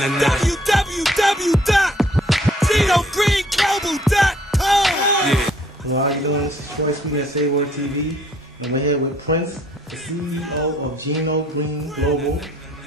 www.GinoGreenGlobal.com. Yeah. Well, how you doing? This is Troy speaking at Saywordtv. And we're here with Prince, the CEO of Gino Green Global,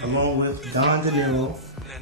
along with Don Dinero,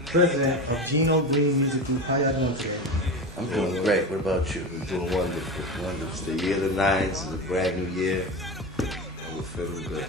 President of Gino Green Music Group. How y'all doing today? I'm doing great. What about you? We're doing wonderful. Wonderful. It's the year of the nines. It's a brand new year. And we're feeling good.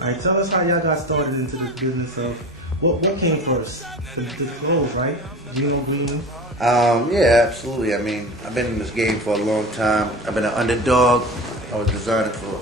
All right, tell us how y'all got started into this business of, what came first? The clothes, right? Gino Green? Yeah, absolutely. I mean, I've been in this game for a long time. I've been an underdog. I was designing for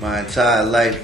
my entire life,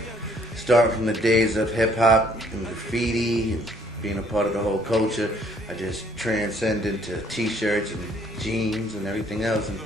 starting from the days of hip-hop and graffiti and being a part of the whole culture. I just transcended into t-shirts and jeans and everything else, and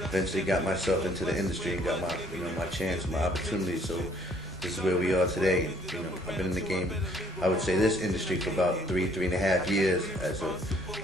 eventually got myself into the industry and got my, my chance, my opportunity. So this is where we are today. I've been in the game, I would say this industry, for about 3.5 years as a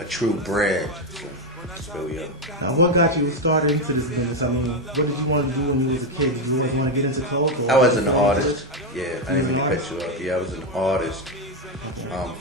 true brand. So that's where we are. Now, what got you started into this business? I mean, what did you want to do when you was a kid? Did you always want to get into clothes? Or I was an artist. Yeah, I didn't mean to cut you off. Yeah, I was an artist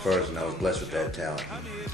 first, and I was blessed with that talent.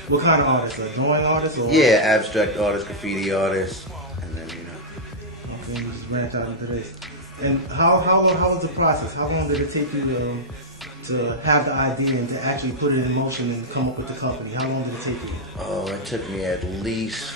What kind of artist? A drawing artist? Or yeah, abstract artist, graffiti artist, and then Okay, you just branch out into this. And how was the process? How long did it take you to have the idea and to actually put it in motion and come up with the company? How long did it take you? Oh, it took me at least.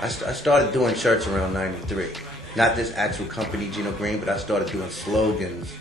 I started doing shirts around '93. Not this actual company, Gino Green, but I started doing slogans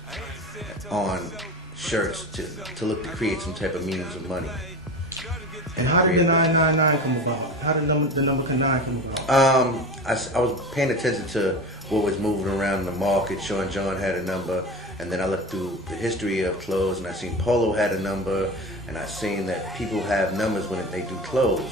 on shirts to look to create some type of means of money. And how did the 999 come about? How did the number 9 come about? I was paying attention to what was moving around in the market. Sean John had a number, and then I looked through the history of clothes, and I seen Polo had a number, and I seen that people have numbers when they do clothes.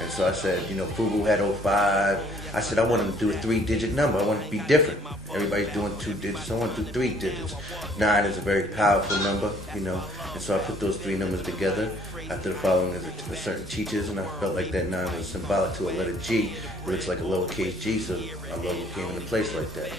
And so I said, Fubu had 05. I said, I want them to do a 3-digit number. I want it to be different. Everybody's doing 2 digits. I want to do 3 digits. 9 is a very powerful number, And so I put those 3 numbers together after the following of certain teachers, and I felt like that 9 was symbolic to a letter G. It looks like a lowercase G, so our logo came into place like that.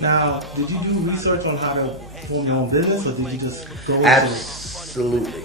Now, did you do research on how to form your own business, or did you just go into Absolutely.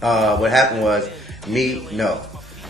What happened was, no.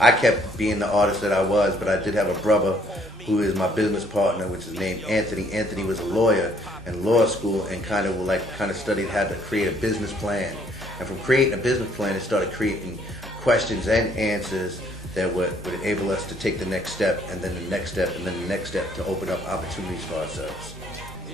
I kept being the artist that I was, but I did have a brother who is my business partner, which is named Anthony. Anthony was a lawyer in law school and kind of studied how to create a business plan. And from creating a business plan, it started creating questions and answers that would enable us to take the next step, and then the next step, and then the next step, to open up opportunities for ourselves.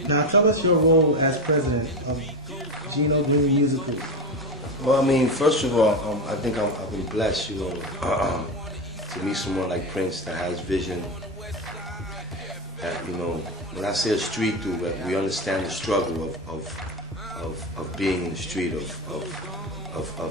Now, tell us your role as president of Gino Green Music Group. Well, I mean, first of all, I think I've been blessed, to meet someone like Prince that has vision. That, when I say a street dude, we understand the struggle of being in the street, of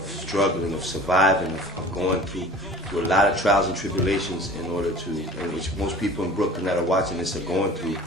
struggling, of surviving, of going through a lot of trials and tribulations in order to, which most people in Brooklyn that are watching this are going through.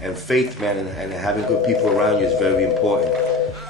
And faith, man, and having good people around you is very important.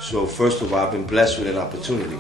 So first of all, I've been blessed with an opportunity.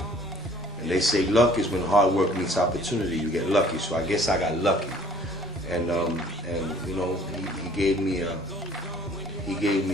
And they say luck is when hard work meets opportunity. You get lucky. So I guess I got lucky. And he gave me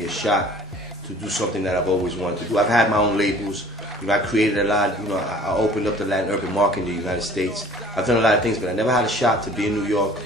a shot to do something that I've always wanted to do. I've had my own labels. I created a lot. I opened up the Latin urban market in the United States. I've done a lot of things, but I never had a shot to be in New York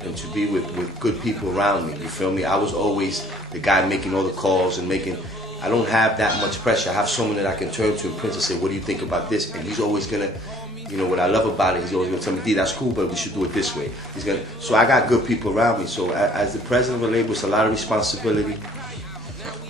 and to be with good people around me. You feel me? I was always the guy making all the calls and I don't have that much pressure. I have someone that I can turn to, and Prince, and say, what do you think about this? And he's always gonna, what I love about it, he's always gonna tell me, D, that's cool, but we should do it this way. So I got good people around me. So as the president of a label, it's a lot of responsibility,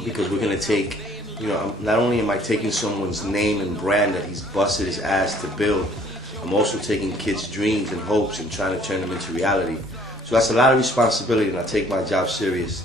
because we're gonna take, not only am I taking someone's name and brand that he's busted his ass to build, I'm also taking kids' dreams and hopes and trying to turn them into reality. So that's a lot of responsibility, and I take my job serious.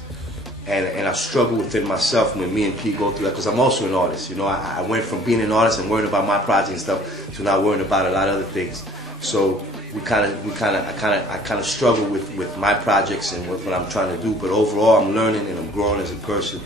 And I struggle within myself when me and P go through that, because I'm also an artist. I went from being an artist and worrying about my project and stuff to now worrying about a lot of other things. So I kind of struggle with my projects and what I'm trying to do. But overall, I'm learning and I'm growing as a person.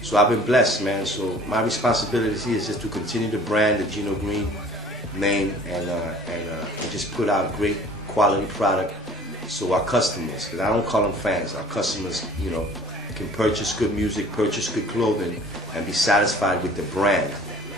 So I've been blessed, man. So my responsibility here is just to continue to brand the Gino Green name and just put out great quality product. So our customers, because I don't call them fans, our customers, can purchase good music, purchase good clothing, and be satisfied with the brand.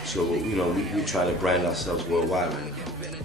So, we try to brand ourselves worldwide.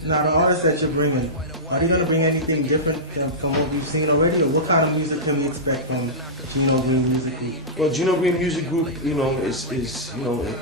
Now, the artists that you're bringing, are they going to bring anything different from what we've seen already, or what kind of music can we expect from Gino Green Music Group? Well, Gino Green Music Group, is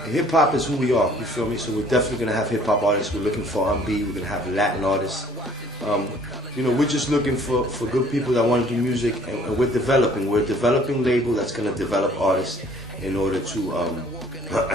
hip hop is who we are. You feel me? So we're definitely gonna have hip hop artists. We're looking for R&B. We're gonna have Latin artists. We're just looking for good people that want to do music, and we're developing. We're a developing label that's gonna develop artists in order to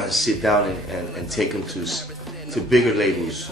sit down and take them to bigger labels,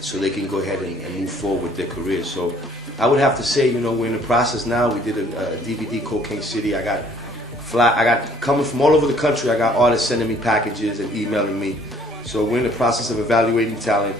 so they can go ahead and move forward with their careers. So I would have to say, we're in the process now. We did a DVD, Cocaine City. I got coming from all over the country. I got artists sending me packages and emailing me. So we're in the process of evaluating talent.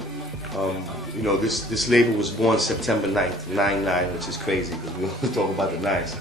This label was born September 9th, 9/9, which is crazy because we always talk about the 9s.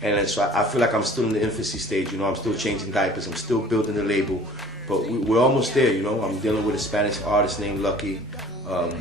And so I feel like I'm still in the infancy stage. I'm still changing diapers. I'm still building the label. But we're almost there, I'm dealing with a Spanish artist named Lucky.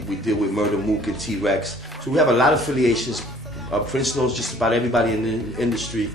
We deal with Murder Mook and T-Rex. So we have a lot of affiliations. Prince knows just about everybody in the industry.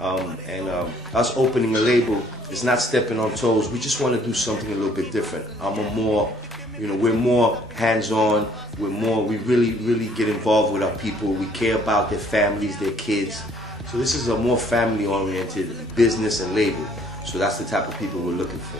Us opening a label is not stepping on toes. We just want to do something a little bit different. We're more hands-on. We really get involved with our people. We care about their families, their kids. So this is a more family-oriented business and label. So that's the type of people we're looking for.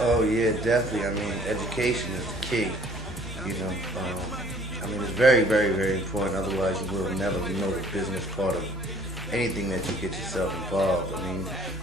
Oh yeah, definitely. I mean, education is the key. It's very, very, very important. Otherwise, you will never know the business part of anything that you get yourself involved.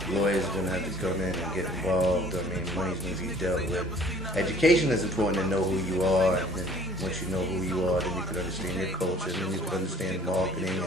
Lawyers are going to have to come in and get involved. Money's going to be dealt with. Education is important to know who you are, and then once you know who you are, then you can understand your culture, and then you can understand marketing. And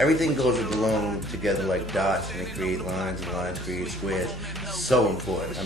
everything goes along together like dots, and they create lines, and lines create squares. So important.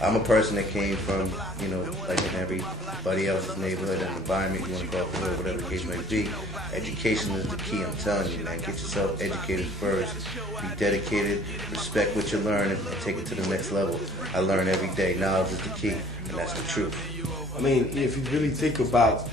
I'm a person that came from, like in everybody else's neighborhood and environment, you want to call it or whatever the case may be. Education is the key, I'm telling you, man. Get yourself educated first. Be dedicated, respect what you learn, and take it to the next level. I learn every day. Knowledge is the key, and that's the truth. If you really think about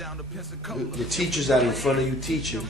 the teachers that are in front of you teaching,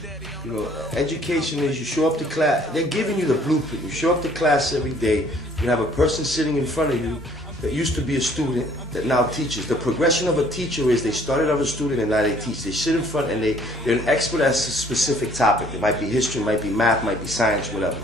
education is you show up to class, they're giving you the blueprint. You show up to class every day, you have a person sitting in front of you that used to be a student that now teaches. The progression of a teacher is they started as a student and now they teach. They sit in front and they're an expert at a specific topic. It might be history, it might be math, it might be science, whatever.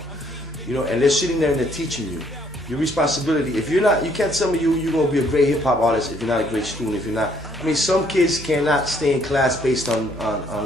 And they're sitting there and they're teaching you. Your responsibility, if you're not, you can't tell me you're going to be a great hip hop artist if you're not a great student, if you're not. Some kids cannot stay in class based on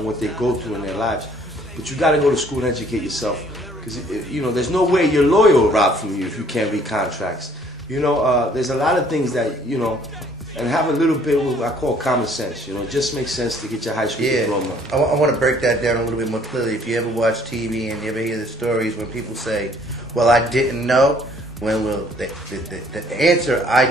what they go through in their lives. But you got to go to school and educate yourself. Because, there's no way your lawyer will rob from you if you can't read contracts. There's a lot of things that, and have a little bit of what I call common sense. It just makes sense to get your high school diploma. I want to break that down a little bit more clearly. If you ever watch TV and you ever hear the stories when people say, well, I didn't know, the answer, I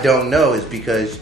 don't know, is because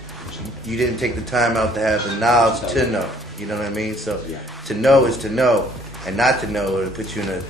you didn't take the time out to have the knowledge to know. You know what I mean? So to know is to know. And not to know, it'll put you in a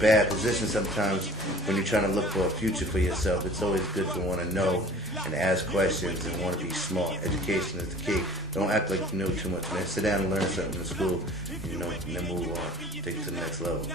bad position sometimes when you're trying to look for a future for yourself. It's always good to want to know and ask questions and want to be smart. Education is the key. Don't act like you know too much, man. Sit down and learn something in school, and then move on. Take it to the next level.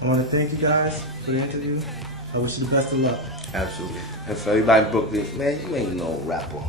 I want to thank you guys for the interview. I wish you the best of luck. Absolutely. And for everybody in Brooklyn, man, you ain't no rapper.